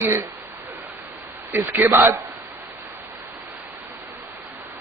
है। इसके बाद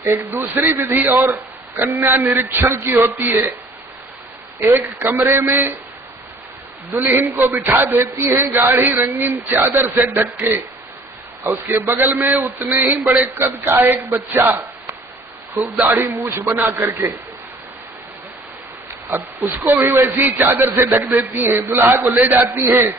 एक दूसरी विधि और कन्या निरीक्षण की होती है। एक कमरे में दुल्हन को बिठा देती हैं गाढ़ी रंगीन चादर से ढक के, और उसके बगल में उतने ही बड़े कद का एक बच्चा खूब दाढ़ी मूछ बना करके, अब उसको भी वैसी चादर से ढक देती हैं। दुल्हा को ले जाती हैं,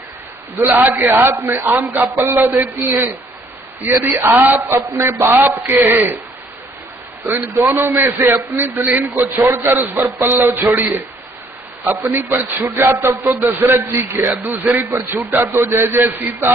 दुल्हा के हाथ में आम का पल्लव देती हैं। यदि आप अपने बाप के हैं तो इन दोनों में से अपनी दुल्हन को छोड़कर उस पर पल्लव छोड़िए। अपनी पर छूटा तब तो दशरथ जी के, दूसरी पर छूटा तो जय जय सीता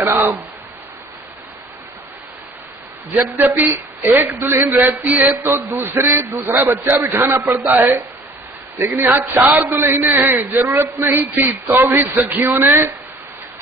राम। यद्यपि एक दुल्हन रहती है तो दूसरा बच्चा बिठाना पड़ता है, लेकिन यहाँ 4 दुल्हनें हैं, जरूरत नहीं थी तो भी सखियों ने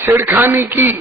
छेड़खानी की।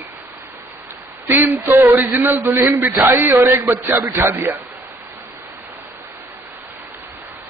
3 तो ओरिजिनल दुल्हन बिठाई और एक बच्चा बिठा दिया,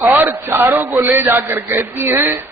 और चारों को ले जाकर कहती हैं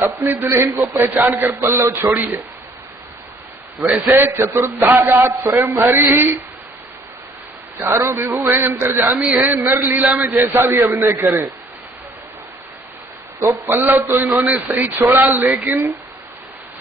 अपनी दुल्हन को पहचान कर पल्लव छोड़िए। वैसे चतुर्धागात स्वयं हरि ही, चारों विभु हैं, अंतर्जामी हैं, नर लीला में जैसा भी अभिनय करें। तो पल्लव तो इन्होंने सही छोड़ा, लेकिन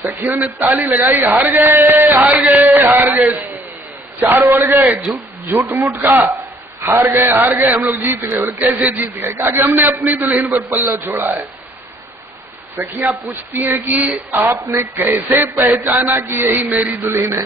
सखियों ने ताली लगाई, हार गए हार गए हार गए, चारों अड़ गए, झूठ मूठ का हार गए हम लोग जीत गए। बोले कैसे जीत गए? कहा कि हमने अपनी दुल्हन पर पल्लव छोड़ा है। सखियां पूछती हैं कि आपने कैसे पहचाना कि यही मेरी दुल्हन है?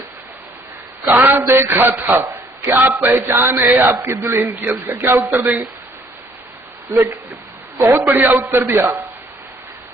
कहाँ देखा था? क्या पहचान है आपकी दुल्हन की? उसका क्या उत्तर देंगे? लेकिन बहुत बढ़िया उत्तर दिया।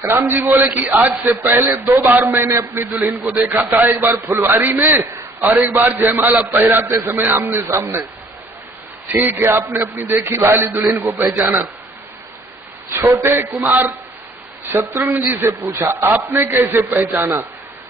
राम जी बोले कि आज से पहले 2 बार मैंने अपनी दुल्हन को देखा था, एक बार फुलवारी में और एक बार जयमाला पहराते समय आमने सामने। ठीक है, आपने अपनी देखी भाली दुल्हन को पहचाना। छोटे कुमार शत्रुघ्न जी से पूछा, आपने कैसे पहचाना?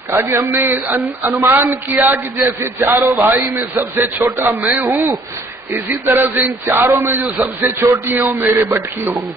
कहा कि हमने अनुमान किया कि जैसे चारों भाई में सबसे छोटा मैं हूँ, इसी तरह से इन चारों में जो सबसे छोटी है वो मेरे बटकी होंगी।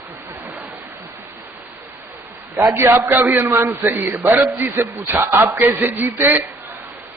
कहा कि आपका भी अनुमान सही है। भरत जी से पूछा, आप कैसे जीते?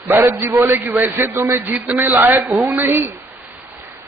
भरत जी बोले कि वैसे तो मैं जीतने लायक हूँ नहीं,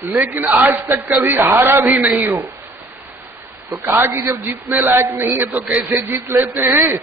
लेकिन आज तक कभी हारा भी नहीं हूँ। तो कहा कि जब जीतने लायक नहीं है तो कैसे जीत लेते हैं?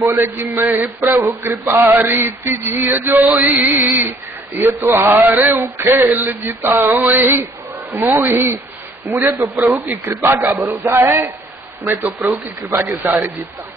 बोले कि मैं प्रभु कृपा रीति जी जोई, ये तो हारे हूँ खेल जिताऊं ही मोही। मुझे तो प्रभु की कृपा का भरोसा है, मैं तो प्रभु की कृपा के सहारे जीतता हूँ।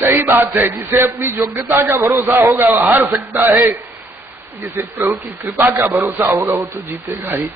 सही बात है, जिसे अपनी योग्यता का भरोसा होगा वो हार सकता है, जिसे प्रभु की कृपा का भरोसा होगा वो तो जीतेगा ही।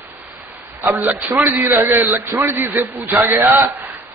अब लक्ष्मण जी रह गए। लक्ष्मण जी से पूछा गया,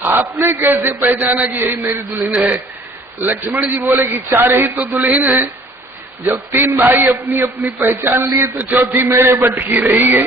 आपने कैसे पहचाना कि यही मेरी दुल्हन है? लक्ष्मण जी बोले कि 4 ही तो दुल्हन है। जब 3 भाई अपनी अपनी पहचान लिए तो चौथी मेरे बटकी रही गई।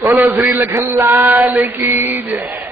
बोलो श्री लखन लाल की जय।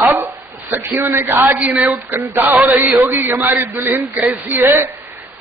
अब सखियों ने कहा कि इन्हें उत्कंठा हो रही होगी कि हमारी दुल्हन कैसी है,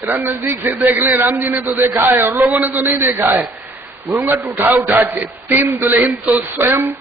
जरा नजदीक से देख लें। राम जी ने तो देखा है और लोगों ने तो नहीं देखा है। घूंघट उठा उठा के 3 दुल्हन तो स्वयं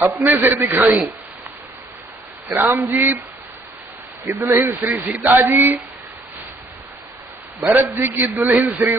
अपने से दिखाई। राम जी की दुल्हन श्री सीता जी, भरत जी की दुल्हन श्री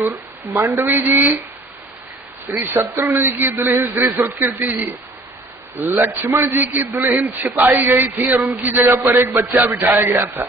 मांडवी जी, श्री शत्रुघ्न जी की दुल्हन श्री श्रुतकीर्ति जी। लक्ष्मण जी की दुल्हन छिपाई गई थी और उनकी जगह पर एक बच्चा बिठाया गया था,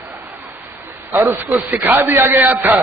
और उसको सिखा दिया गया था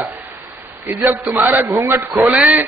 कि जब तुम्हारा घूंघट खोलें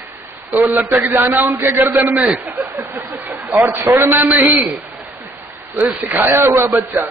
तो लटक जाना उनके गर्दन में और छोड़ना नहीं। तो ये सिखाया हुआ बच्चा।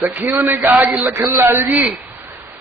सखियों ने कहा कि लखनलाल जी,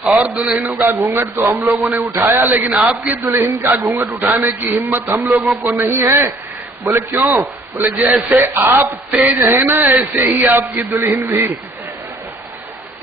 और दुल्हनों का घूंघट तो हम लोगों ने उठाया, लेकिन आपकी दुल्हन का घूंघट उठाने की हिम्मत हम लोगों को नहीं है। बोले क्यों? बोले जैसे आप तेज हैं ना, ऐसे ही आपकी दुल्हन भी,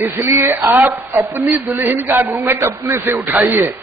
इसलिए आप अपनी दुल्हन का घूंघट अपने से उठाइए।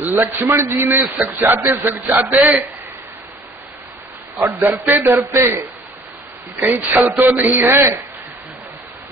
लक्ष्मण जी ने सकचाते और डरते डरते, कहीं छल तो नहीं है,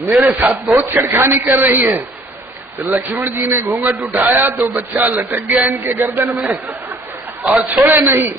मेरे साथ बहुत छेड़खानी कर रही है। तो लक्ष्मण जी ने घूंघट उठाया तो बच्चा लटक गया इनके गर्दन में और छोड़े नहीं।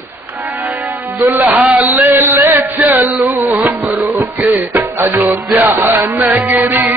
दुल्हा ले ले चलूं हमरो के अयोध्या नगरी,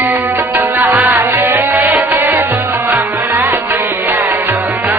दुल्हा ले ले चलूं हमरा के अयोध्या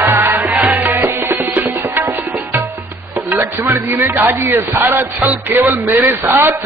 लक्ष्मण जी ने कहा कि ये सारा छल केवल मेरे साथ।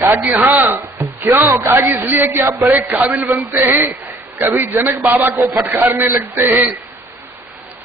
कहा कि हाँ, क्यों? कहा कि इसलिए कि आप बड़े काबिल बनते हैं, कभी जनक बाबा को फटकारने लगते हैं,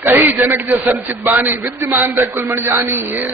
कहीं जनक जो संचित बानी विद्यमान थे कुलमण जानी, ये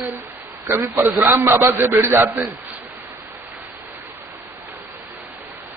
कभी परशुराम बाबा से भिड़ जाते हैं।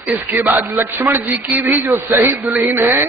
इसके बाद लक्ष्मण जी की भी जो सही दुल्हन है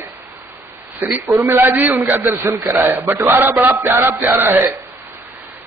श्री उर्मिला जी, उनका दर्शन कराया। बंटवारा बड़ा प्यारा प्यारा है।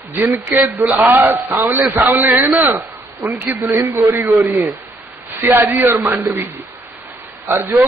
जिनके दुल्हा सांवले सांवले हैं ना, उनकी दुल्हन गोरी गोरी है, सियाजी और मांडवी जी। और जो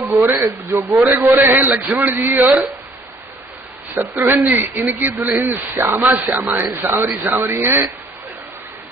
गोरे गोरे हैं लक्ष्मण जी और शत्रुघ्न जी, इनकी दुल्हन श्यामा श्यामा है, सांवरी सांवरी है,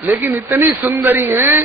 लेकिन इतनी सुंदरी है।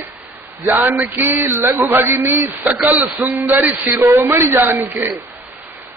जानकी लघु भगिनी सकल सुंदरी शिरोमणि जानिके,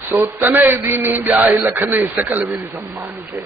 सो तनय दीनी ब्याह लखने सकल विधि सम्मान के।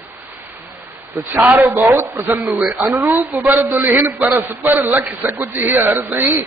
तो चारों बहुत प्रसन्न हुए। अनुरूप वर दुल्हिन परस्पर लख सकुच ही हर्षहि,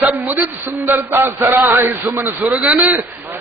सब मुदित सुंदरता सराहि सुमन सुरगन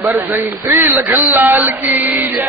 बरसहि। श्री लखनलाल की जय,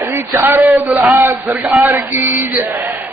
श्री चारों दुल्हा सरकार की जय,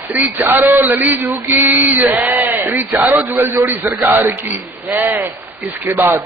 श्री चारों ललीजू की जय, श्री चारों जुगल जोड़ी सरकार की जय। इसके बाद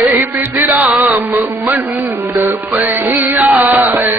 एहि विधि राम मंडप ही आए,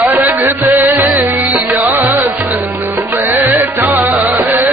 अर्घ दे आसन बैठा है,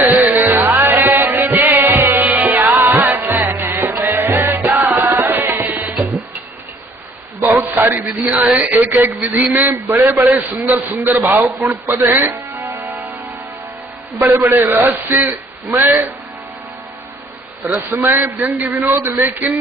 अर्घ दे आसन बैठा है। बहुत सारी विधियां हैं। एक एक विधि में बड़े बड़े सुंदर सुंदर भावपूर्ण पद हैं, बड़े बड़े रहस्यमय रसमय व्यंग्य विनोद। लेकिन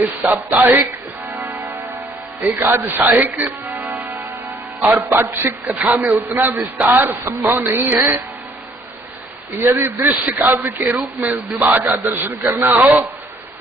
इस साप्ताहिक एकादशाहिक और पाक्षिक कथा में उतना विस्तार संभव नहीं है। यदि दृश्य काव्य के रूप में विवाह का दर्शन करना हो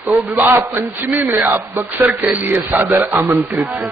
तो विवाह पंचमी में आप बक्सर के लिए सादर आमंत्रित हैं।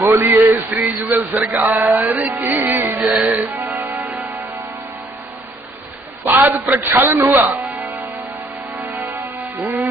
बोलिए श्री जुगल सरकार की जय। पाद प्रक्षालन हुआ।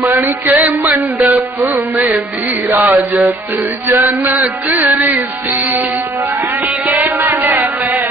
मणि के मंडप में विराजत जनक ऋषि, मणि के मंडप में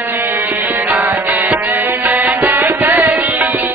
विराजत जनक ऋषि,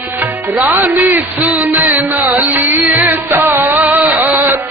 रानी सुने ना लिए साथ,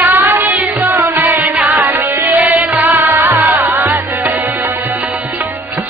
रानी सुने ना लिए साथ,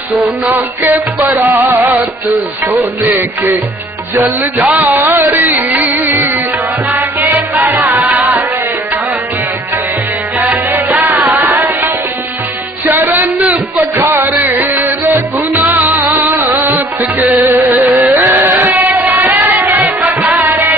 सोना के परात सोने के जलधारी, सोना के परात सोने के जलधारी, चरण पखारे रघुनाथ के, चरण पखारे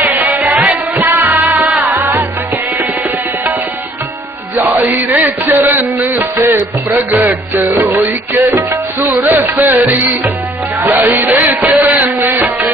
रघुनाथ के, जाहिरे चरण से प्रगट होई के सुरसरी, जाहिरे चरण से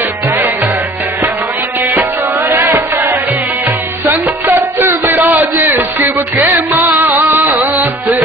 संतत विराजे शिव के माथे,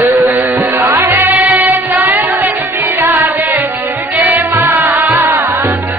संतत विराजे शिव के माथे,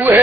वह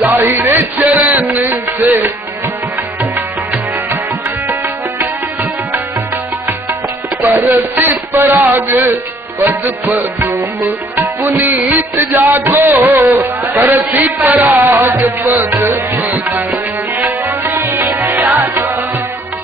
जाहिरे चरण से परसि पराग पद पदुम पुनीत जाको, परसि पराग पद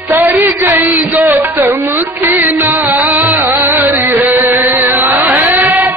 तरी गई गौतम की नारी है,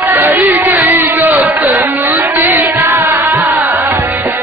तरी गई गौतम की नारी,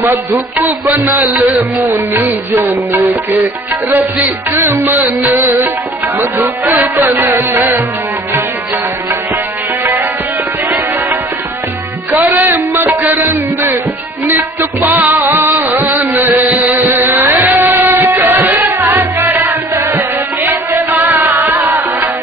मधुप बनल मुनि जन के रसिक मन, मधुप बनल मुनि जन करे मकरंद नित पान, करे मकरंद नित पान,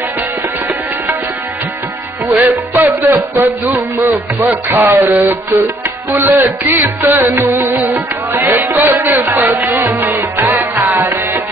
वे पद पदुम पखारत कुल की तनु, वे पद पदुम पखारत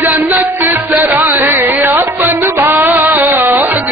जनक सराहे अपन भाग,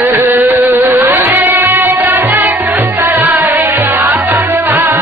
जनक सराहे अपन भाग,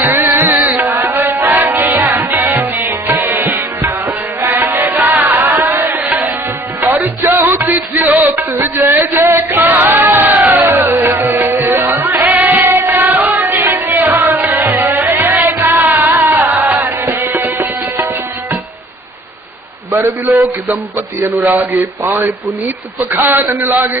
बर बिलोक दंपति अनुरागे, पाए पुनीत पखारन लागे।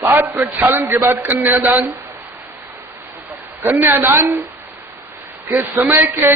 पाद प्रक्षालन के बाद कन्यादान। कन्यादान के समय के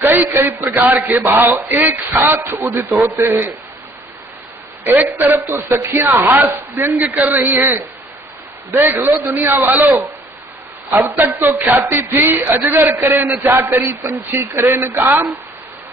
कई कई प्रकार के भाव एक साथ उदित होते हैं। एक तरफ तो सखियां हास्य व्यंग्य कर रही हैं, देख लो दुनिया वालों, अब तक तो ख्याति थी अजगर करे न चाकरी, पंछी करे न काम,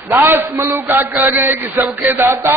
दास मलुका कह गए कि सबके दाता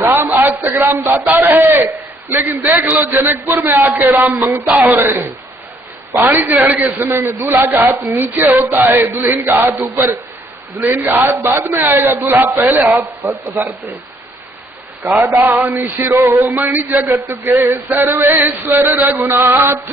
राम। आज तक राम दाता रहे, लेकिन देख लो जनकपुर में आके राम मंगता हो रहे हैं। पाणी ग्रहण के समय में दूल्हा का हाथ नीचे होता है, दुल्हन का हाथ ऊपर। दुल्हन का हाथ बाद में आएगा, दूल्हा पहले हाथ पसारते हैं। कादानी शिरोमणि जगत के सर्वेश्वर रघुनाथ,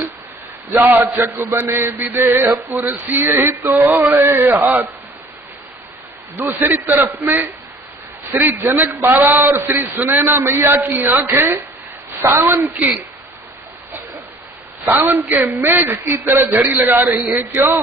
जाचक बने विदेह पुरसी ही तोड़े हाथ। दूसरी तरफ में श्री जनक बाबा और श्री सुनैना मैया की आंखें सावन के मेघ की तरह झड़ी लगा रही हैं। क्यों?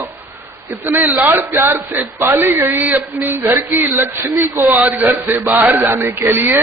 इतने लाड़ प्यार से पाली गई अपनी घर की लक्ष्मी को आज घर से बाहर जाने के लिए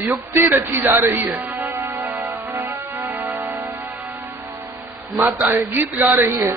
युक्ति रची जा रही है। माताएं गीत गा रही हैं।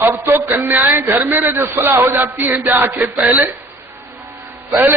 अब तो कन्याएं घर में रजस्वला हो जाती हैं। ब्याह के पहले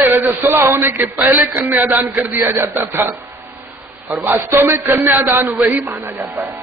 रजस्वला होने के पहले कन्यादान कर दिया जाता था, और वास्तव में कन्यादान वही माना जाता है।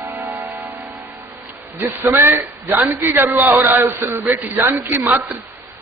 जिस समय जानकी का विवाह हो रहा है उस समय बेटी जानकी मात्र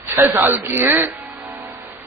6 साल की हैं,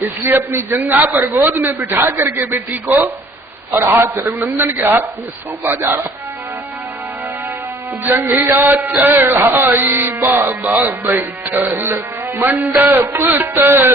इसलिए अपनी जंघा पर गोद में बिठा करके बेटी को और हाथ रघुनंदन के हाथ में सौंपा जा रहा। जंघिया चढ़ाई बाबा बैठल मंडप तर,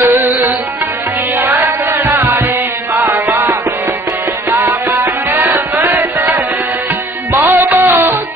बाबा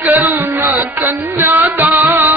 करुणा कन्यादान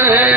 है,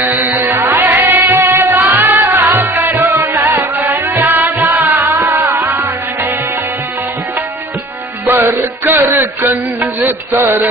बर कर कंज तर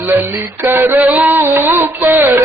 लली कर ऊपर,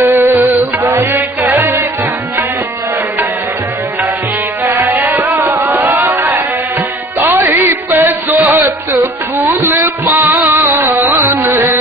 ताही पे सोहत फूल पान है,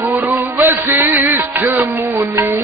गुरु वशिष्ठ मुनि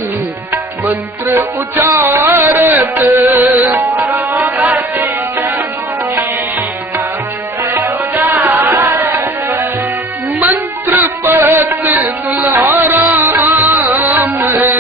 मंत्र उचारत, मंत्र पढ़त दुल्हा राम है,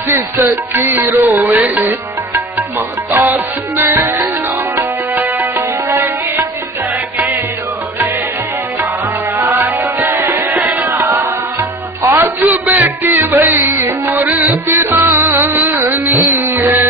सिसकी रोए माता सुनैना, आज बेटी भई मोर बिरानी है,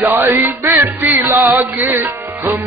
जाही बेटी लागे हम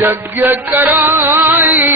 यज्ञ कराई,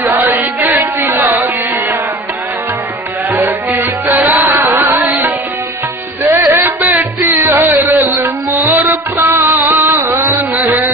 जाई बेटी लागी यज्ञ कराई, से बेटी हरल मोर प्राण है,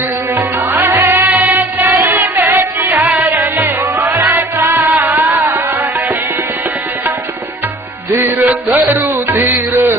धीर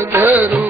धरू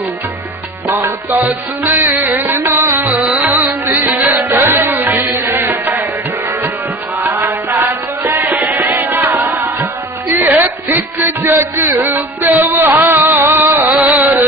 माता सुनैना, धीर धरू ये थिक जग व्यवहार,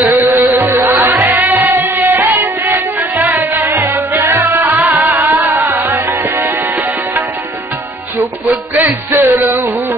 चुप कैसे रहूं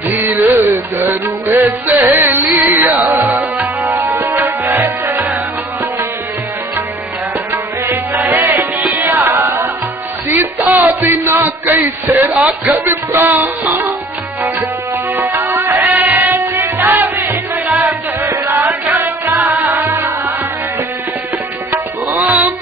धीर धरू है सहेलिया, सीता बिना कैसे राखब प्राण,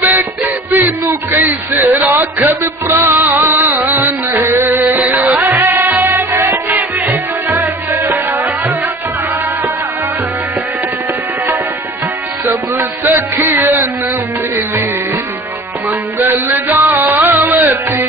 बेटी बिनु कैसे राख सुख भी प्राण है। सब सखियन मिली मंगल गावती,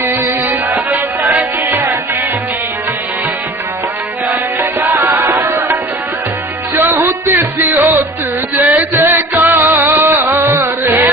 चहु तिसि होत जय जयकार है।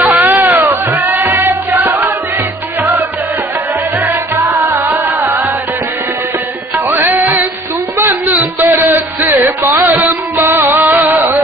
सुमन बरसे बारंबार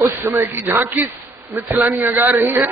उस समय की झांकी मिथिलानियां गा रही हैं।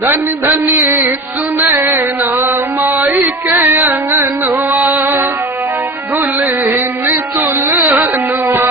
धन्य धन्य सुने ना माई के अंगनवा, दुल्हन दुल्हनवा।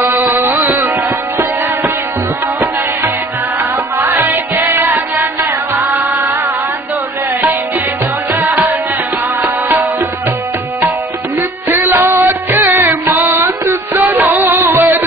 मिथिला के मान सरोवर,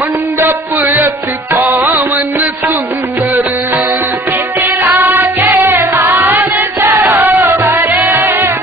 मंडप अति पावन सुंदर। मिथिला के मान सरोवर,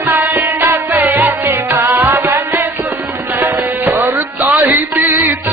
मंडप अति पावन सुंदर। और ताही बीच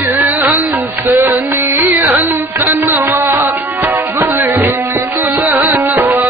हंसनी हंसनवा, दुल्हन दुल्हनवा।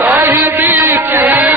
ताही बीच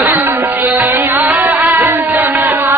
हंसनी हंसनवा,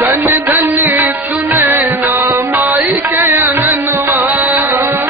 धन्य धन्य सुने ना माई के अंगनवा,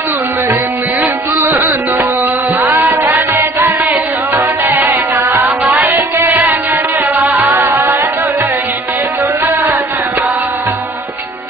दुल्हन दुल्हनवा।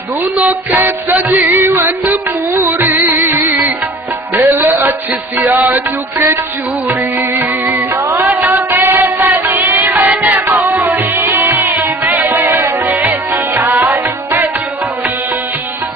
दोनों के सजीवन मूरी, भेल अच्छी सियाजू के चूरी।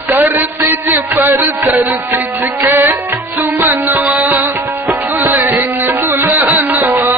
सरसिज पर सरसिज के सुमनवा, दुल्हन दुल्हनवा।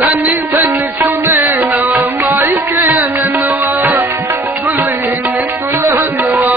धनी धनी सुने ना माई के अंगनवा, दुल्हन दुल्हनवा।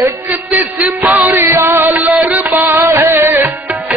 एक दिस मोरिया लर बाढ़े,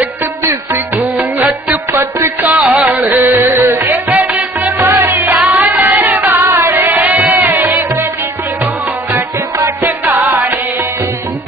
एक दिस घूंघट पटकाढ़े।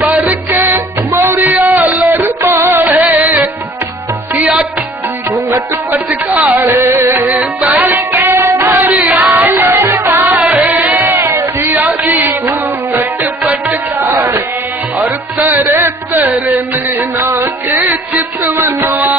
बर के मोरिया लर बाढ़े, सिया घूंघट पटकाढ़े। बर के मोरिया लर बाढ़े, सिया जी घूंघट पटकाढ़े। और तरे तरे नैना के चितवनवा,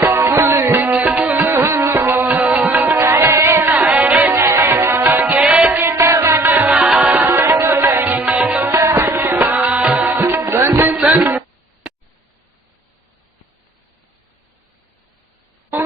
दुल्हन दुल्हनवा। धन्य धन्य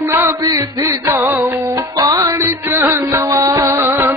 ना विधि गाऊं पानी ग्रहणवा,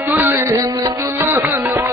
दुल्हन दुल्हनवा।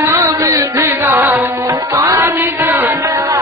ना विधि गाऊं पानी ग्रहणवा,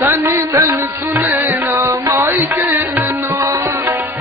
धनी धन सुने ना माई के अंगनवा,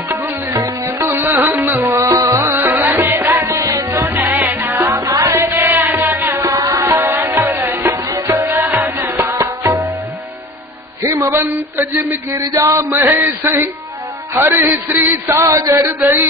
दुल्हन दुल्हनवा। हिमवंत जिम गिरिजा महेश ही, हरि श्री सागर दई।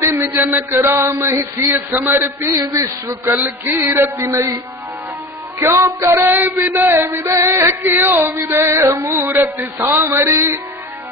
तिन जनक राम ही सिय समर्पी, विश्व कल कीरति नई। क्यों करे विनय विदेह, कियो विदेह मूरति सामरी।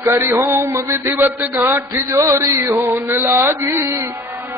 करी होम विधिवत गांठ जोरी, होन लागी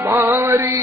भांवरी।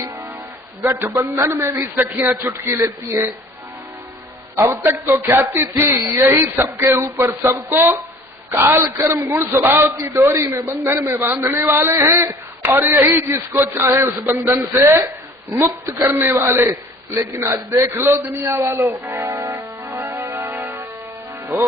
गठबंधन में भी सखियां चुटकी लेती हैं। अब तक तो ख्याति थी यही सबके ऊपर सबको काल कर्म गुण स्वभाव की डोरी में बंधन में बांधने वाले हैं, और यही जिसको चाहे उस बंधन से मुक्त करने वाले। लेकिन आज देख लो दुनिया वालों, ओ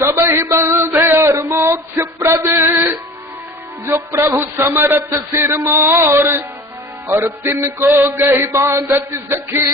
सब ही बंधे और मोक्ष प्रद, जो प्रभु समरथ सिर मोर, और तिनको गही बांधत सखी,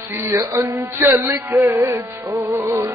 सिय अंचल के छोर।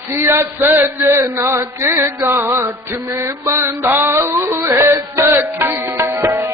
सिया सजना के गांठ में बंधाऊ है सखी,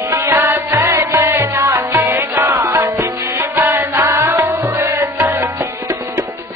सिया सजना के गांठ में बंधाऊ है सखी।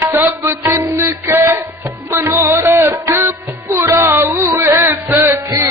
सब दिन के मनोरथ पुराऊ है सखी,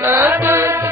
सब दिन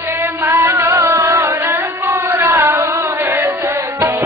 के मनोरथ पुराऊ है सखी।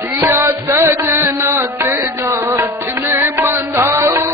सिया सजना के गांठ में बंधाऊ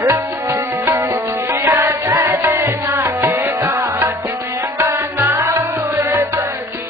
है सखी, सिया सजना के गांठ में बंधाऊ है सखी।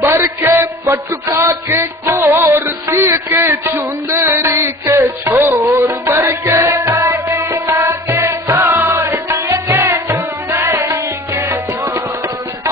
बर के पटुका के कोर, सिय के चुंदरी के छोर, बर के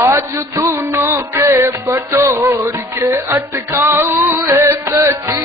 आज दोनों के बटोर के अटकाऊ है सखी,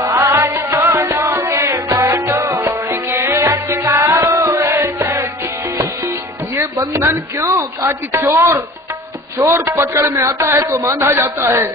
आज दोनों के बटोर के अटकाऊ है सखी। ये बंधन क्यों? कहा कि चोर पकड़ में आता है तो बांधा जाता है।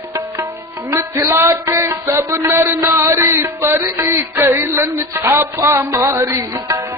मिथिला के सब नर नारी पर ही कैलन छापा मारी,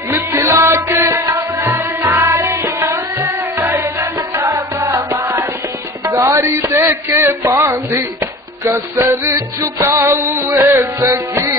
मिथिला के गारी दे के बांधी कसर चुकाऊ है सखी,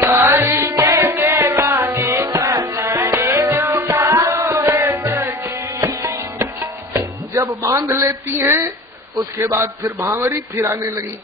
गारी दे के बांधी कसर चुकाऊ है सखी। जब बांध लेती हैं उसके बाद फिर भांवरी फिराने लगी।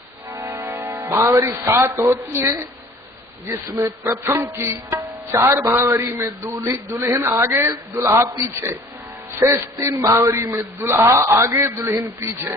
भांवरी 7 होती हैं, जिसमें प्रथम की 4 भांवरी में दुल्हन आगे दुल्हा पीछे, शेष 3 भांवरी में दुल्हा आगे दुल्हन पीछे।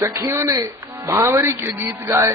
सखियों ने भांवरी के गीत गाए।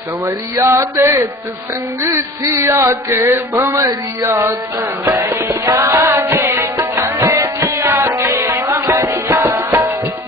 संवरिया देत संग सिया के भंवरिया, संवरिया देत संग सिया के भंवरिया।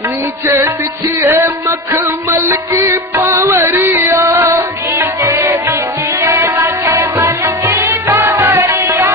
नीचे बिछी है मखमल की पावरिया, नीचे बिछी है मखमल की पावरिया।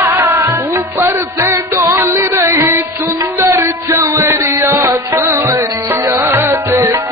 ऊपर से डोल रही सुंदर चंवरिया, संवरिया देत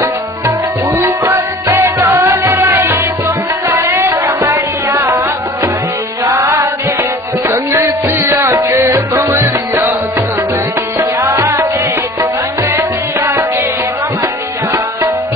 ऊपर से डोल रही सुंदर चंवरिया, भंवरिया देत संग सिया के भंवरिया, संवरिया देत संग सिया के भंवरिया।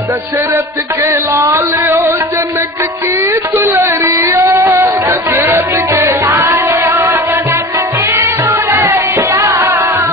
दशरथ के लाल ओ जनक की दुलरिया, दशरथ के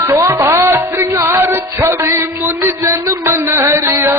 शोभा श्रृंगार छवि मुनि जन मनहरिया,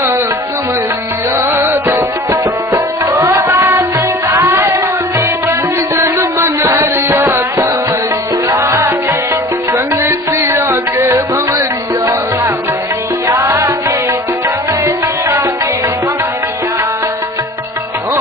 संवरिया मुनि जन मनहरिया, संवरिया संग सिया के भंवरिया। ओ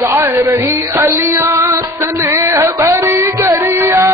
गाय रही अलिया स्नेह भरी गरिया,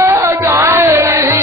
गाय रही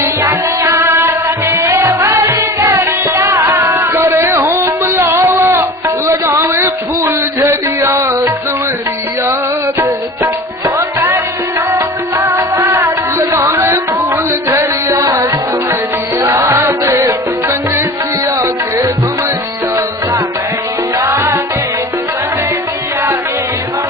करे होम लावा लगावे फूल झरिया, संवरिया देत लगावे फूल झरिया, संवरिया देत संग सिया के भंवरिया।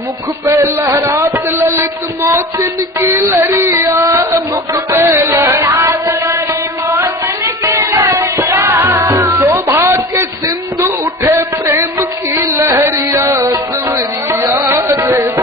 मुख पे लहरात ललित मोतिन की लरिया, मुख पे लहरात शोभा के सिंधु उठे प्रेम की लहरिया, संवरिया देत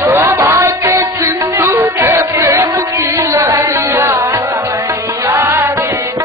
शोभा के सिंधु उठे प्रेम की लहरिया,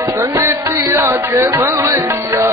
संग सिया के भंवरिया।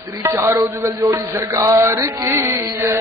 श्री चारों जुगल जोड़ी सरकार की जय।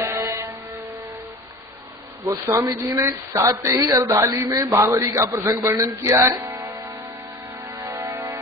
गोस्वामी जी ने 7 ही अर्धाली में भांवरी का प्रसंग वर्णन किया है।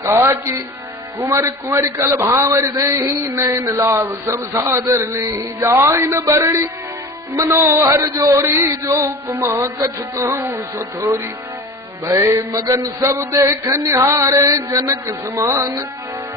कहा कि कुंवर कुंवर कल भांवर देहि, नैन लाभ सब सादर लेहि, जाय न बरणी मनोहर जोरी, जो उपमा कछ कहूँ सोथोरी। भय मगन सब देख निहारे, जनक समान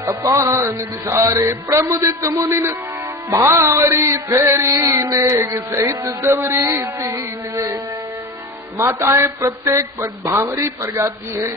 अपान विसारे। प्रमुदित मुनिन भांवरी फेरी नेग सहित सबरी तीन वे। माताएं प्रत्येक पर भांवरी पर गाती हैं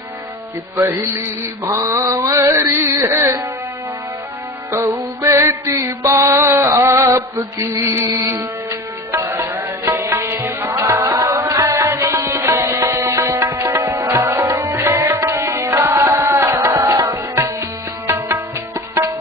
कि पहली भांवरी है तो बेटी बाप की।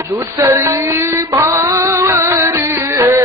दूसरी भांवरी है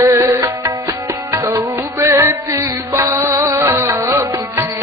तो बेटी बाप की।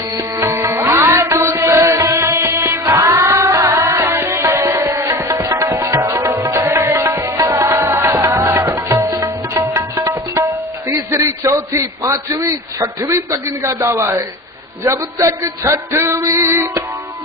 तीसरी चौथी पांचवी छठवीं तक इनका दावा है। जब तक छठवीं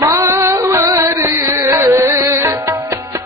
भांवरी है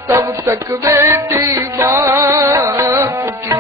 तब तक बेटी बाप की।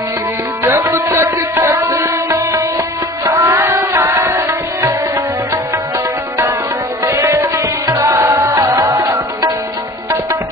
जब तक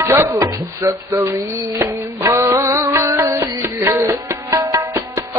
जब सतवीं भांवरी है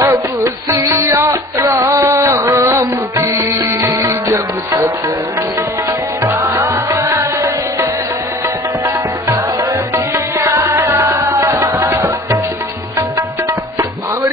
अब सिया राम की। जब सतवीं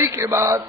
के बाद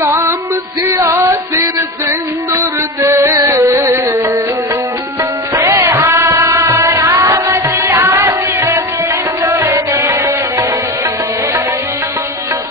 राम सिया सिर सिंदूर दे। राम सिया सिर सिंदूर दे।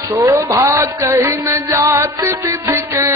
शोभा कहीं न जात विधि के।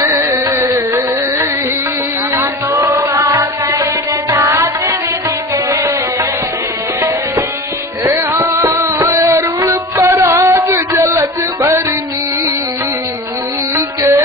शोभा कहीं न जात विधि के। अरुण पराग जलज भरनी के।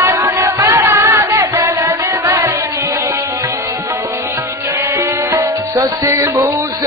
अरुण पराग जलज भरनी के। शशि भूष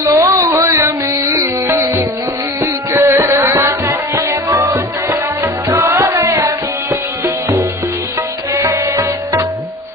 लोभ यमी के।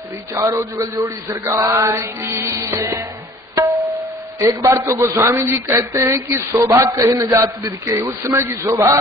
श्री चारों जुगल जोड़ी सरकार की। एक बार तो गोस्वामी जी कहते हैं कि शोभा कहीं न जात विधि के। उस समय की शोभा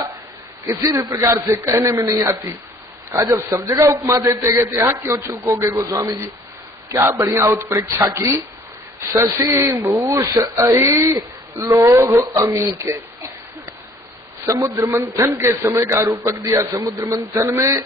किसी भी प्रकार से कहने में नहीं आती। कहा जब सब जगह उपमा देते गए थे यहाँ क्यों चूकोगे गोस्वामी जी। क्या बढ़िया उत्प्रेक्षा की। शशि भूष अहि लोभ अमी के। समुद्र मंथन के समय का रूपक दिया। समुद्र मंथन में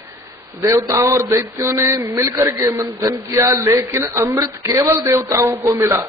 देवताओं और दैत्यों ने मिलकर के मंथन किया लेकिन अमृत केवल देवताओं को मिला।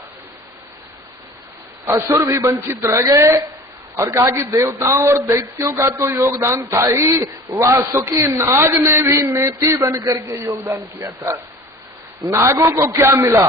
असुर भी वंचित रह गए और कहा कि देवताओं और दैत्यों का तो योगदान था ही, वासुकी नाग ने भी नेति बन करके योगदान किया था। नागों को क्या मिला।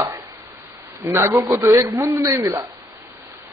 नागों को तो एक मुंद नहीं मिला।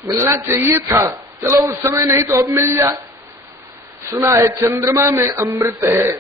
मिलना चाहिए था, चलो उस समय नहीं तो अब मिल जाए। सुना है चंद्रमा में अमृत है।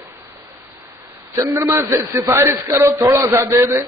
चंद्रमा से सिफारिश करो थोड़ा सा दे दे।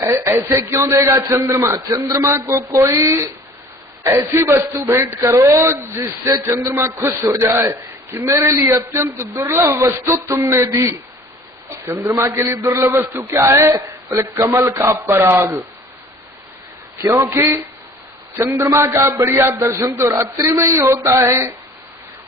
ऐसे क्यों देगा चंद्रमा। चंद्रमा को कोई ऐसी वस्तु भेंट करो जिससे चंद्रमा खुश हो जाए कि मेरे लिए अत्यंत दुर्लभ वस्तु तुमने दी। चंद्रमा के लिए दुर्लभ वस्तु क्या है। बोले कमल का पराग। क्योंकि चंद्रमा का बढ़िया दर्शन तो रात्रि में ही होता है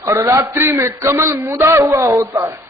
और रात्रि में कमल मुदा हुआ होता है।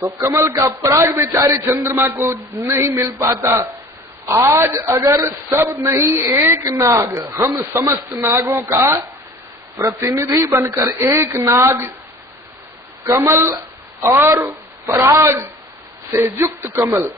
तो कमल का पराग बेचारे चंद्रमा को नहीं मिल पाता। आज अगर सब नहीं एक नाग, हम समस्त नागों का प्रतिनिधि बनकर एक नाग कमल और पराग से युक्त कमल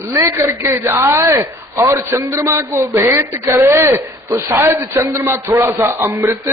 लेकर के जाए और चंद्रमा को भेंट करे तो शायद चंद्रमा थोड़ा सा अमृत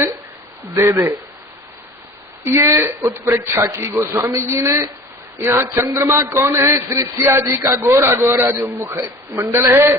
दे दे। ये उत्प्रेक्षा की गोस्वामी जी ने। यहाँ चंद्रमा कौन है। श्री सिया जी का गोरा गोरा जो मुख है मंडल है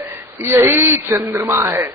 यही चंद्रमा है।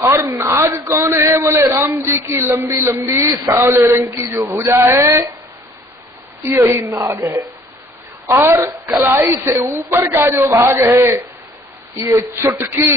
और नाग कौन है। बोले राम जी की लंबी लंबी सावले रंग की जो भुजा है यही नाग है। और कलाई से ऊपर का जो भाग है ये चुटकी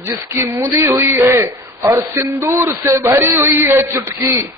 जिसकी मुदी हुई है और सिंदूर से भरी हुई है चुटकी,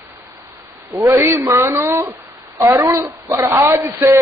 वही मानो अरुण पराग से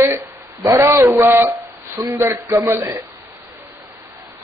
भरा हुआ सुंदर कमल है।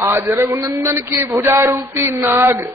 आज रघुनंदन की भुजा रूपी नाग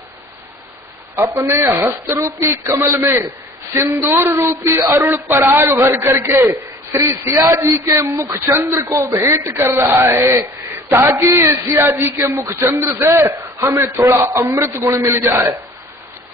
अपने हस्त रूपी कमल में सिंदूर रूपी अरुण पराग भर करके श्री सिया जी के मुखचंद्र को भेंट कर रहा है, ताकि सिया जी के मुखचंद्र से हमें थोड़ा अमृत गुण मिल जाए।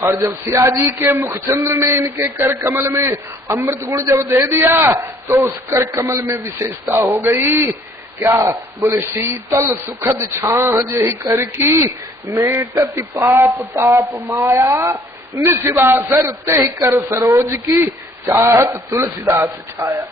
और जब सिया जी के मुखचंद्र ने इनके कर कमल में अमृत गुण जब दे दिया, तो उस कर कमल में विशेषता हो गई। क्या बोले, शीतल सुखद छाह जेहि कर की, मेटति पाप ताप माया, निशिवासर तेहि कर सरोज की, चाहत तुलसीदास छाया।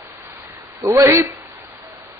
तो वही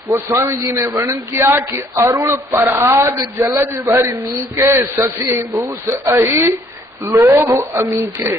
वो स्वामी जी ने वर्णन किया कि अरुण पराग जलज भर नीके, शशि भूष अहि लोभ अमीके।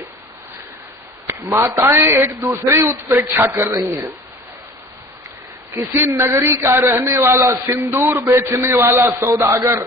माताएं एक दूसरी उत्प्रेक्षा कर रही हैं। किसी नगरी का रहने वाला सिंदूर बेचने वाला सौदागर,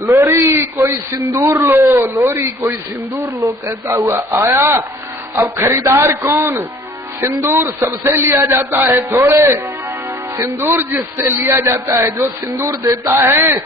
लोरी कोई सिंदूर लो, लोरी कोई सिंदूर लो कहता हुआ आया। अब खरीदार कौन? सिंदूर सबसे लिया जाता है थोड़े, सिंदूर जिससे लिया जाता है, जो सिंदूर देता है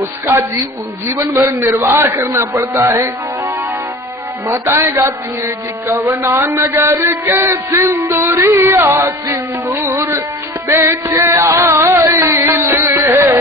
उसका जीवन भर निर्वाह करना पड़ता है। माताएं गाती हैं कि कवना नगर के सिंदूरिया सिंदूर बेचे आइल है,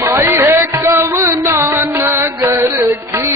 माई है कवना नगर की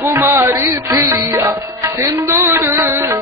कुमारी धिया सिंदूर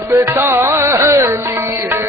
बेचाली है।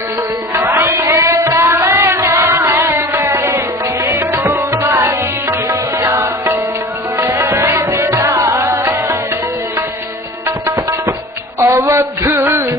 अवध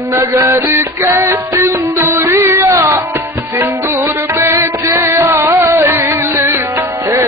नगर के सिंदूरिया सिंदूर बेचे आइल है,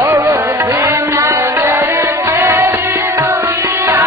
अवध नगर के सिंदूरिया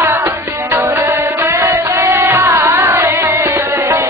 सिंदूर बेचे आइल है।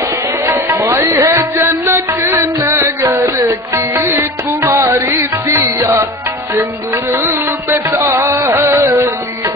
माई है जनक नगर की कुमारी सिया सिंदूर बेचाली है।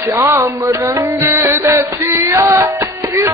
श्याम रंग रसिया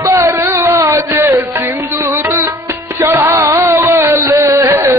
बरवाजे सिंदूर चढ़ावल है,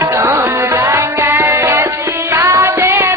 श्याम रंग रसिया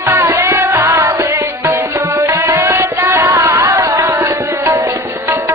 बरवाजे सिंदूर चढ़ावल।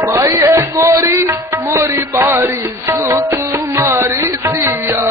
भाई है गोरी मोरी बारी सुकुमारी सिया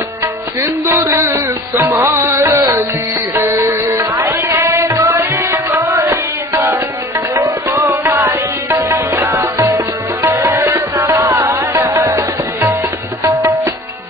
सिंदूर संभाली है।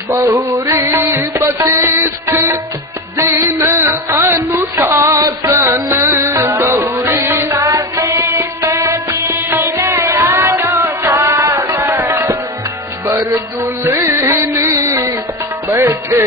बहुरी वशिष्ठ दीन अनुशासन, बहुरी वशिष्ठ दीन अनुशासन, बर दुल्हनी बैठे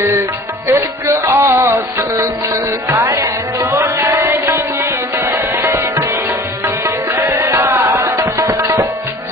एक आसन,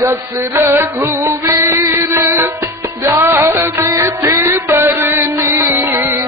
जस रघुवीर ब्याह विधि बरनी,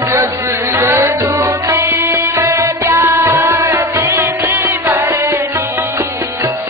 जस रघुवीर ब्याह विधि बरनी,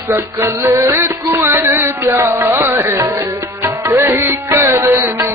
सकल कुंवर ब्याह यही करनी,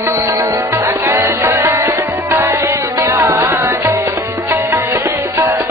सकल कुंवर ब्याह यही करनी।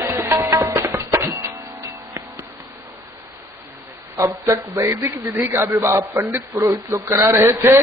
अब तक वैदिक विधि का विवाह पंडित पुरोहित लोग करा रहे थे।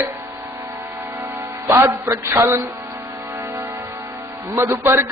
पाद प्रक्षालन, मधुपर्क,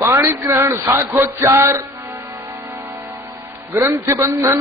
पाणी ग्रहण, शाखोच्चार, ग्रंथि बंधन,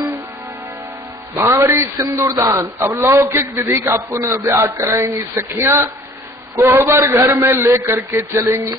भांवरी, सिंदूरदान। अब लौकिक विधि का पुनः ब्याह कराएंगी सखियां, कोहबर घर में लेकर के चलेंगी।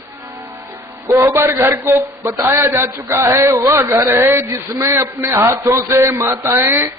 कोहबर घर को बताया जा चुका है, वह घर है जिसमें अपने हाथों से माताएं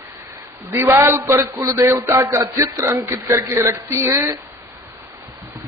दीवाल पर कुल देवता का चित्र अंकित करके रखती हैं,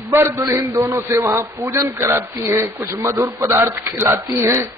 वर दुल्हन दोनों से वहां पूजन कराती हैं, कुछ मधुर पदार्थ खिलाती हैं।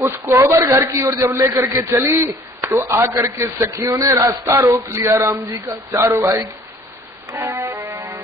उस कोहबर घर की ओर जब लेकर के चली तो आकर के सखियों ने रास्ता रोक लिया राम जी का, चारों भाई।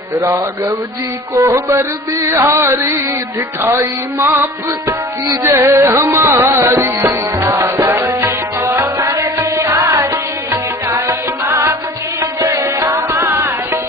राघव जी को बर बिहारी ढिठाई माफ कीजिए हमारी। राघव जी को बर बिहारी ढिठाई माफ कीजिए हमारी।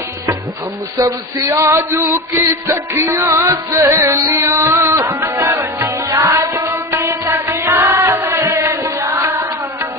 हम सब सियाजू की सखियां सहेलियां, हम सब सियाजू की सखियां सहेलियां,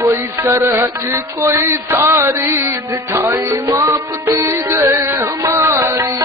कोई सरहज कोई सारी ढिठाई माफ कीजिए हमारी।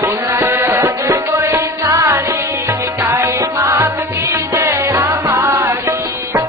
कोई सरहद कोई सारी ढिठाई माफ कीजिए हमारी।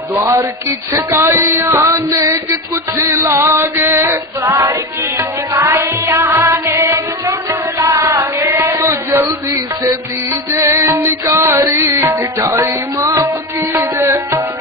द्वार की छिकाई आने के कुछ लागे, द्वार की छिकाई आने कुछ लागे, तो जल्दी से दीजिए निकारी ढिठाई माफ कीजिए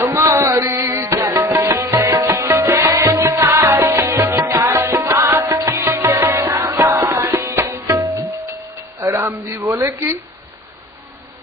हमारी। जल्दी से दीजिए निकारी ढिठाई माफ कीजिए हमारी। राम जी बोले कि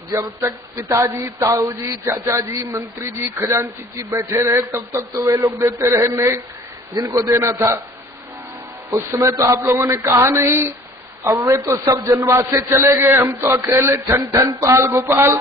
जब तक पिताजी, ताऊ जी, चाचा जी, मंत्री जी, खजांची जी बैठे रहे तब तक तो वे लोग देते रहे नेक जिनको देना था। उस समय तो आप लोगों ने कहा नहीं। अब वे तो सब जनवास से चले गए, हम तो अकेले ठन ठन पाल गोपाल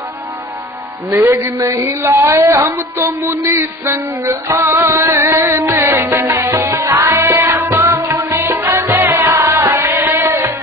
नेग नहीं लाए, हम तो मुनि संग आए। नेग नहीं लाए हम मुनि संग आए,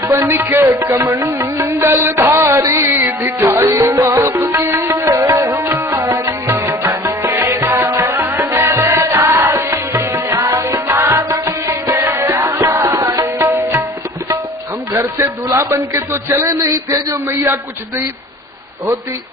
बन के कमंडल धारी ढिठाई माफ कीजिए हमारी। बन के कमंडल धारी ढिठाई माफ कीजिए हमारी। हम घर से दूल्हा बन के तो चले नहीं थे जो मैया कुछ दी होती।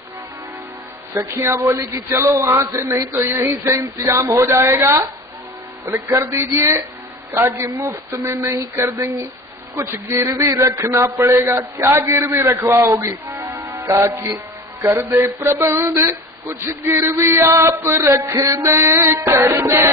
सखियां बोली कि चलो वहां से, नहीं तो यहीं से इंतजाम हो जाएगा। बोले कर दीजिए। कहा कि मुफ्त में नहीं कर देंगी, कुछ गिरवी रखना पड़ेगा। क्या गिरवी रखवाओगी? कहा कि कर दे प्रबंध, कुछ गिरवी आप रख दे, कर दे।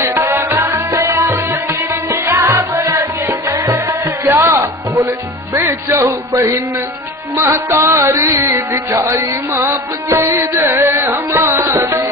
क्या? बोले बेचहु बहिन महतारी ढिठाई माफ कीजिए हमारी।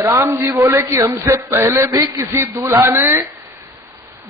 राम जी बोले कि हमसे पहले भी किसी दूल्हा ने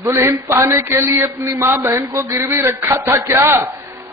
दुल्हन पाने के लिए अपनी माँ बहन को गिरवी रखा था क्या?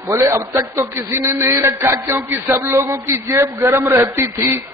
बोले अब तक तो किसी ने नहीं रखा, क्योंकि सब लोगों की जेब गर्म रहती थी।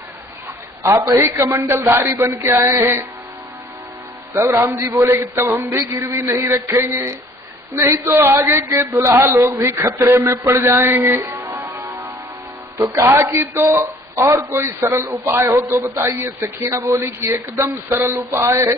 आप ही कमंडलधारी बन के आए हैं। तब राम जी बोले कि तब हम भी गिरवी नहीं रखेंगे, नहीं तो आगे के दुल्हा लोग भी खतरे में पड़ जाएंगे। तो कहा कि तो और कोई सरल उपाय हो तो बताइए। सखियां बोली कि एकदम सरल उपाय है,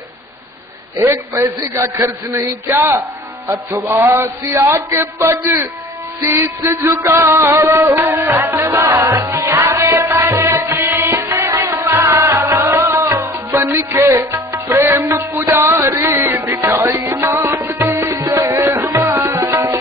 1 पैसे का खर्च नहीं। क्या? अथवा सिया के पग शीश झुकाओ, अथवा सिया के पग शीश झुकाओ, बन के प्रेम पुजारी ढिठाई माफ कीजिए हमारी।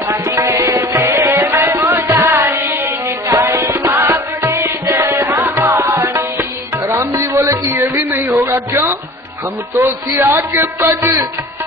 बन के प्रेम पुजारी ढिठाई माफ कीजिए हमारी। राम जी बोले कि ये भी नहीं होगा। क्यों? हम तो सिया के पग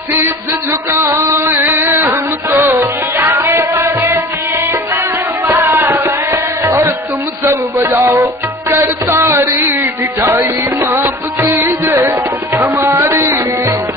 शीश झुकाए, हम तो सिया के पग शीश झुकाए, और तुम सब बजाओ करतारी ढिठाई माफ कीजिए हमारी।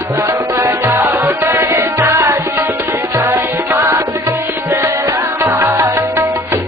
सब बजाओ करतारी ढिठाई माफ कीजिए हमारी।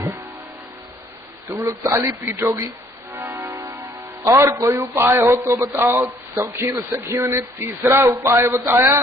तुम लोग ताली पीटोगी। और कोई उपाय हो तो बताओ। सखियों ने तीसरा उपाय बताया।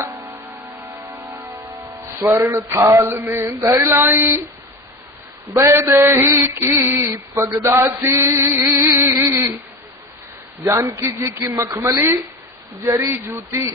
स्वर्ण थाल में धर लाई वैदेही की पगदासी, जानकी जी की मखमली जरी जूती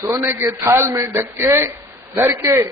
सोने के थाल में ढके धर के,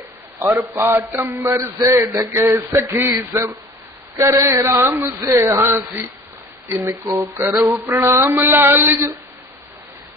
और पाटंबर से ढके सखी सब करे राम से हांसी। इनको करो प्रणाम लालजू,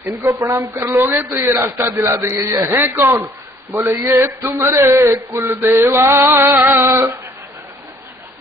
इनको प्रणाम कर लोगे तो ये रास्ता दिला देंगे। ये हैं कौन? बोले ये तुम्हारे कुल देवा,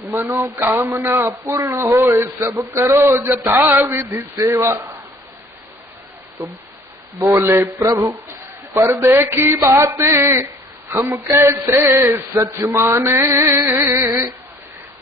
मनोकामना पूर्ण होए सब करो जथा विधि सेवा। तो बोले प्रभु पर्दे की बातें हम कैसे सच माने,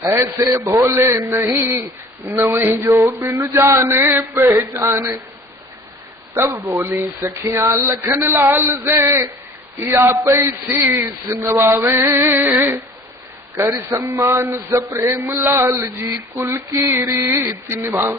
ऐसे भोले नहीं न वही जो बिन जाने पहचाने। तब बोली सखियां लखन लाल से कि आप शीस नवावे, कर सम्मान सप्रेम लाल जी कुल की रीति निभाव।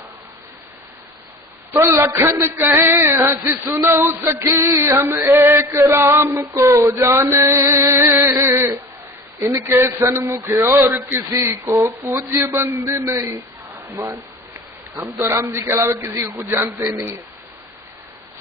तो लखन कहे हंसी सुनो सखी हम एक राम को जाने, इनके सन्मुख और किसी को पूज्य बंद नहीं मान। हम तो राम जी के अलावा किसी को कुछ जानते ही नहीं है।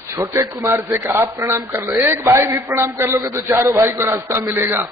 छोटे कुमार से कहा आप प्रणाम कर लो, एक भाई भी प्रणाम कर लोगे तो चारों भाई को रास्ता मिलेगा।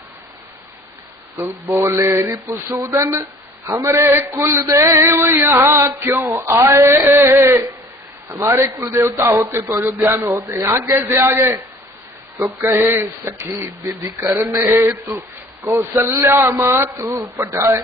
तो बोले रिपुसूदन हमरे कुलदेव यहाँ क्यों आए, हमारे कुल देवता होते तो अयोध्या में होते, यहाँ कैसे आ गए। तो कहे सखी विधि करने हेतु कौशल्या मातु पठाए,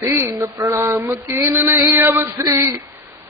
तीन प्रणाम कीन नहीं अब श्री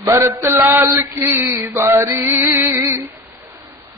भरत लाल की बारी।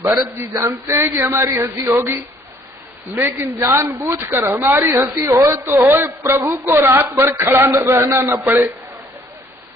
भरत जी जानते हैं कि हमारी हंसी होगी, लेकिन जानबूझकर हमारी हंसी हो तो हो, प्रभु को रात भर खड़ा न रहना न पड़े,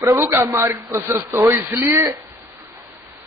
प्रभु का मार्ग प्रशस्त हो, इसलिए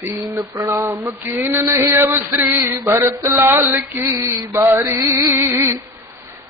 तीन प्रणाम कीन नहीं अब श्री भरत लाल की बारी।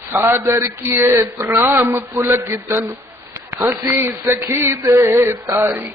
सादर किए प्रणाम पुलकितन हंसी सखी दे तारी।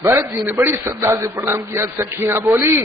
भरत जी ने बड़ी श्रद्धा से प्रणाम किया। सखियां बोली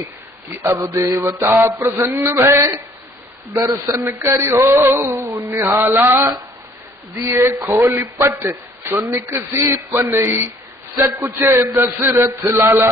कि अब देवता प्रसन्न भय, दर्शन करियो निहाला, दिए खोल पट तो निकसी पनई सकुचे दशरथ लाला।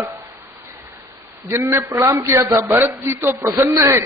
जिनने प्रणाम किया था भरत जी तो प्रसन्न है,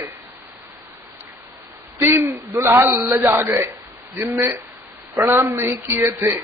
तीन दुल्हा लजा गए जिनने प्रणाम नहीं किए थे।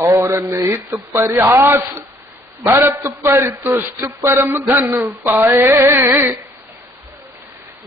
और निहित परिहास भरत परितुष्ट परम धन पाए,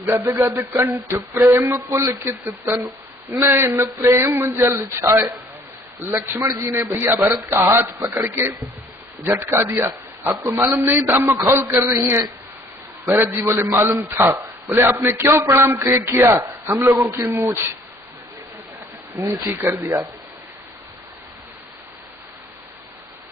गदगद कंठ प्रेम पुलकित तनु नैन प्रेम जल छाए। लक्ष्मण जी ने भैया भरत का हाथ पकड़ के झटका दिया। आपको मालूम नहीं था मखौल कर रही हैं। भरत जी बोले मालूम था। बोले आपने क्यों प्रणाम किया, हम लोगों की मूछ नीची कर दिया,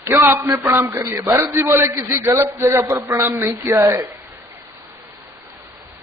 क्यों आपने प्रणाम कर लिया। भरत जी बोले किसी गलत जगह पर प्रणाम नहीं किया है।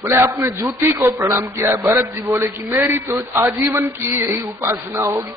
बोले आपने जूती को प्रणाम किया है। भरत जी बोले कि मेरी तो आजीवन की यही उपासना होगी।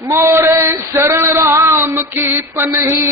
मोरे शरण राम की पनही,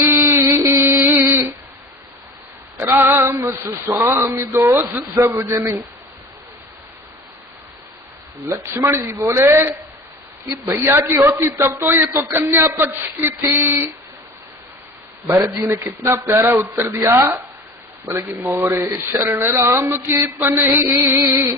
राम सुस्वामी दोष सब जनी। लक्ष्मण जी बोले कि भैया की होती तब तो ये तो कन्या पक्ष की थी। भरत जी ने कितना प्यारा उत्तर दिया। बोले कि मोरे शरण राम की पनही,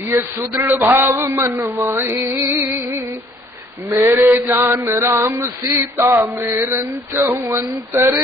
ये सुदृढ़ भाव मनवाई। मेरे जान राम सीता में रंचहु अंतर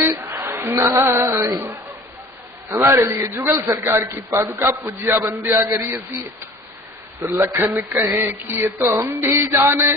नाही। हमारे लिए जुगल सरकार की पादुका पूज्या बंदिया करी ऐसी। तो लखन कहे कि ये तो हम भी जाने,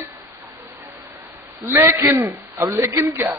लेकिन अब लेकिन क्या।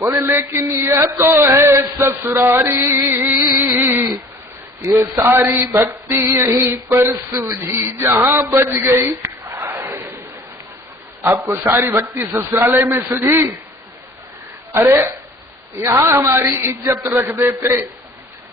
बोले लेकिन यह तो है ससुरारी, ये सारी भक्ति यहीं पर सूझी जहां बज गई। आपको सारी भक्ति ससुरालय में सूझी। अरे यहाँ हमारी इज्जत रख देते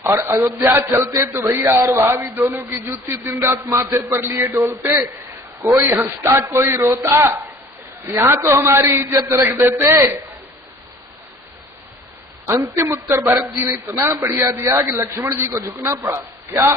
और अयोध्या चलते तो भैया और भाभी दोनों की जूती दिन रात माथे पर लिए डोलते, कोई हंसता कोई रोता। यहाँ तो हमारी इज्जत रख देते। अंतिम उत्तर भरत जी ने इतना बढ़िया दिया कि लक्ष्मण जी को झुकना पड़ा। क्या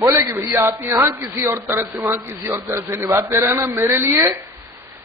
बोले कि भैया आप यहाँ किसी और तरह से वहाँ किसी और तरह से निभाते रहना, मेरे लिए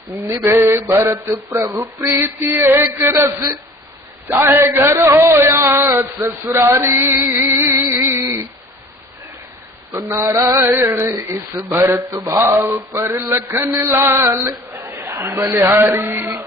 निभे भरत प्रभु प्रीति एक रस, चाहे घर हो या ससुरारी। तो नारायण इस भरत भाव पर लखन लाल बलिहारी।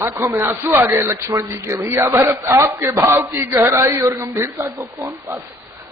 आंखों में आंसू आ गए लक्ष्मण जी के। भैया भरत आपके भाव की गहराई और गंभीरता को कौन पा सकता।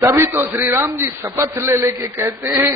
तभी तो श्री राम जी शपथ ले लेके कहते हैं,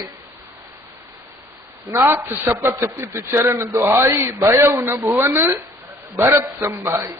नाथ शपथ पित चरण दोहाई, भयउ न भुवन भरत संभाई।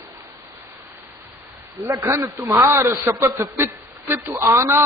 लखन तुम्हार शपथ पितु आना,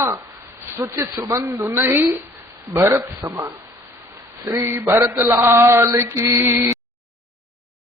सुचि सुबंधु नहीं भरत समान। श्री भरत लाल की